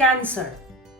Cancer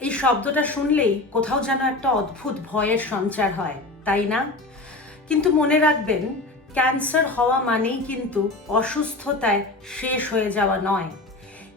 এই শব্দটা শুনলেই কোথাও যেন একটা অদ্ভুত ভয়ের সঞ্চার হয়, তাই না? কিন্তু মনে রাখবেন, ক্যান্সার হওয়া মানেই কিন্তু অসুস্থতায় শেষ হয়ে যাওয়া নয়।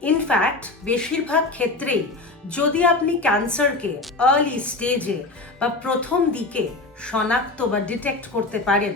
ইনফ্যাক্ট বেশিরভাগ ক্ষেত্রেই যদি আপনি ক্যান্সারকে আর্লি স্টেজে বা প্রথম দিকে শনাক্ত বা ডিটেক্ট করতে পারেন,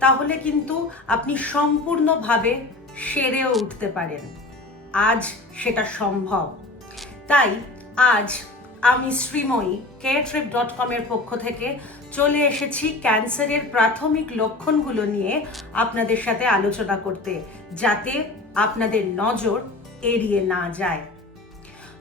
তাহলে কিন্তু আপনি সম্পূর্ণভাবে সেরেও উঠতে পারেন। আজ সেটা সম্ভব। তাই আজ আমি শ্রীময়ী caretrip.com এর পক্ষ থেকে চলে এসেছি ক্যান্সারের প্রাথমিক লক্ষণগুলো নিয়ে আপনাদের সাথে আলোচনা করতে, যাতে আপনাদের নজর এড়িয়ে না যায়।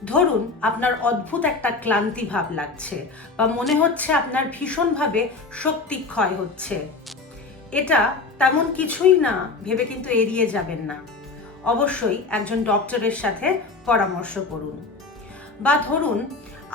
ধরুন আপনার অদ্ভুত একটা ক্লান্তি ভাব লাগছে বা মনে হচ্ছে আপনার ভীষণভাবে শক্তি ক্ষয় হচ্ছে। এটা তেমন কিছুই না ভেবে কিন্তু এড়িয়ে যাবেন না। অবশ্যই একজন ডক্টরের সাথে পরামর্শ করুন। বা ধরুন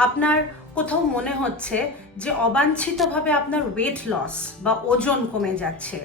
আপনার কোথাও মনে হচ্ছে যে অবাঞ্ছিতভাবে আপনার ওয়েট লস বা ওজন কমে যাচ্ছে,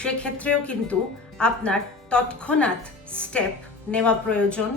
সেক্ষেত্রেও কিন্তু আপনার তৎক্ষণাৎ স্টেপ নেওয়া প্রয়োজন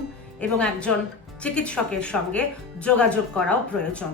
এবং একজন চিকিৎসকের সঙ্গে যোগাযোগ করাও প্রয়োজন।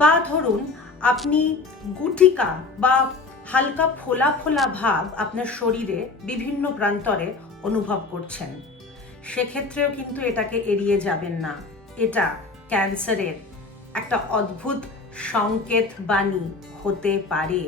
বা ধরুন আপনি গুটিকা বা হালকা ফোলা ফোলা ভাব আপনার শরীরে বিভিন্ন প্রান্তরে অনুভব করছেন, সেক্ষেত্রেও কিন্তু এটাকে এড়িয়ে যাবেন না। এটা ক্যান্সারের একটা অদ্ভুত সংকেত বাণী হতে পারে।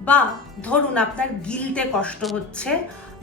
বা ধরুন আপনার গিলতে কষ্ট হচ্ছে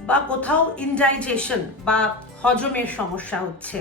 বা কোথাও ইনডাইজেশন বা হজমের সমস্যা হচ্ছে,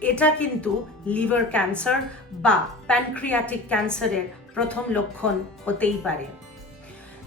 এটা কিন্তু লিভার ক্যান্সার বা প্যানক্রিয়াটিক ক্যান্সারের প্রথম লক্ষণ হতেই পারে।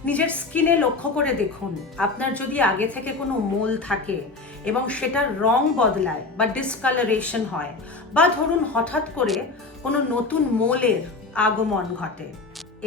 নিজের স্কিনে লক্ষ্য করে দেখুন, আপনার যদি আগে থেকে কোনো মোল থাকে এবং সেটার রং বদলায় বা ডিসকালারেশন হয়, বা ধরুন হঠাৎ করে কোনো নতুন মোলের আগমন ঘটে,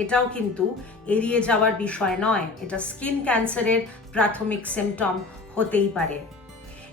এটাও কিন্তু এড়িয়ে যাওয়ার বিষয় নয়। এটা স্কিন ক্যান্সারের প্রাথমিক সিমটম হতেই পারে।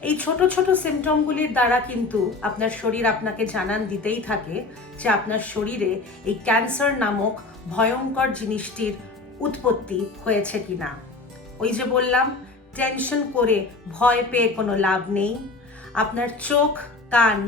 এই ছোট ছোট সিমটমগুলির দ্বারা কিন্তু আপনার শরীর আপনাকে জানান দিতেই থাকে যে আপনার শরীরে এই ক্যান্সার নামক ভয়ঙ্কর জিনিসটির উৎপত্তি হয়েছে কিনা। ওই যে বললাম, টেনশন করে ভয় পেয়ে কোনো লাভ নেই। আপনার চোখ কান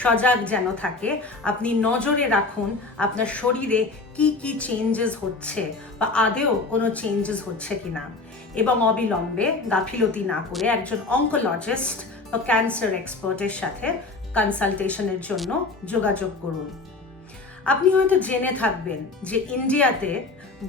সজাগ যেন থাকে, আপনি নজরে রাখুন আপনার শরীরে কি কি চেঞ্জেস হচ্ছে বা আদেও কোনো চেঞ্জেস হচ্ছে কিনা, এবং অবিলম্বে গাফিলতি না করে একজন অঙ্কোলজিস্ট বা ক্যান্সার এক্সপার্টের সাথে কনসালটেশনের জন্য যোগাযোগ করুন। আপনি হয়তো জেনে থাকবেন যে ইন্ডিয়াতে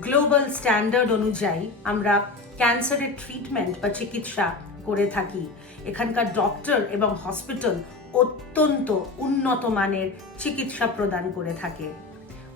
গ্লোবাল স্ট্যান্ডার্ড অনুযায়ী আমরা ক্যান্সারের ট্রিটমেন্ট বা চিকিৎসা করে থাকি। এখানকার ডক্টর এবং হসপিটাল অত্যন্ত উন্নত মানের চিকিৎসা প্রদান করে থাকে।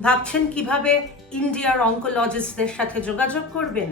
ভাবছেন কিভাবে ইন্ডিয়ার অঙ্কোলজিস্টদের সাথে যোগাযোগ করবেন?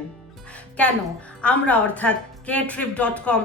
কেন, আমরা অর্থাৎ caretrip.com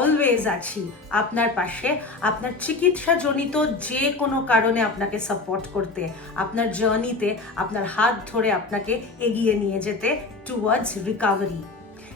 অলওয়েজ আছি আপনার পাশে, আপনার চিকিৎসাজনিত যে কোনো কারণে আপনাকে সাপোর্ট করতে, আপনার জার্নিতে আপনার হাত ধরে আপনাকে এগিয়ে নিয়ে যেতে টুয়ার্ডস রিকভারি।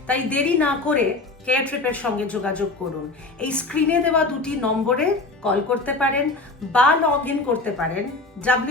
তাই দেরি না করে কেয়ারট্রিপের সঙ্গে যোগাযোগ করুন। এই স্ক্রিনে দেওয়া দুটি নম্বরে কল করতে পারেন বা লগ ইন করতে পারেন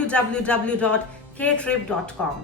www.caretrip.com।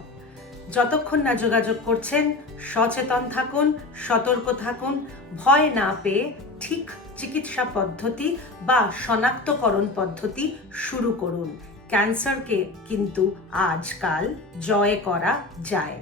যতক্ষণ না যোগাযোগ করছেন, সচেতন থাকুন, সতর্ক থাকুন, ভয় না পেয়ে ঠিক চিকিৎসা পদ্ধতি বা শনাক্তকরণ পদ্ধতি শুরু করুন। ক্যান্সারকে কিন্তু আজকাল জয় করা যায়।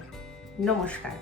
নমস্কার।